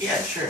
Yeah, sure.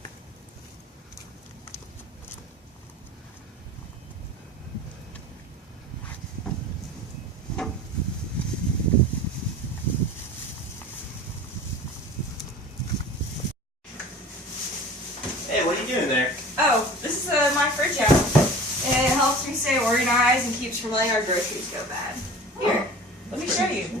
Hey, what are you doing there? Oh, this is my fridge app. It helps me stay organized and keeps from letting our groceries go bad. Here, let me show you.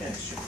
Yeah, sure.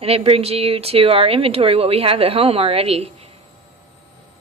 And it brings you to our inventory, what we have at home already.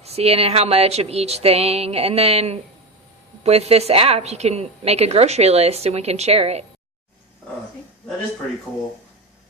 Seeing how much of each thing. And then with this app, you can make a grocery list and we can share it. That is pretty cool.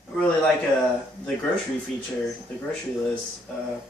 I really like the grocery feature, the grocery list. I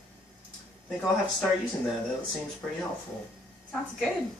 think I'll have to start using that. That seems pretty helpful. Sounds good.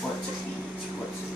What to eat? What to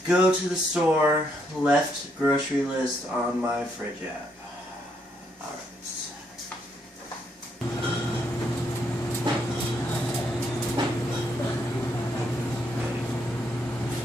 eat? Go to the store, left grocery list on my Fridge app. Alright.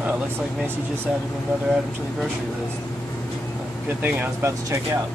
Oh, looks like Macy just added another item to the grocery list. Good thing I was about to check out.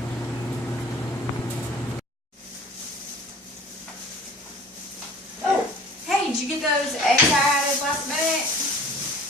Oh, hey, did you get those eggs I added last minute?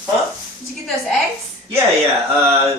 Huh? Did you get those eggs? Yeah.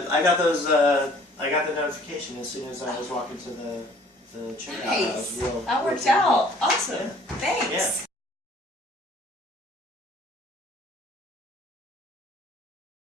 I got those. I got the notification as soon as I was walking to the checkout. Nice. That worked out. Awesome. Yeah. Thanks. Yeah.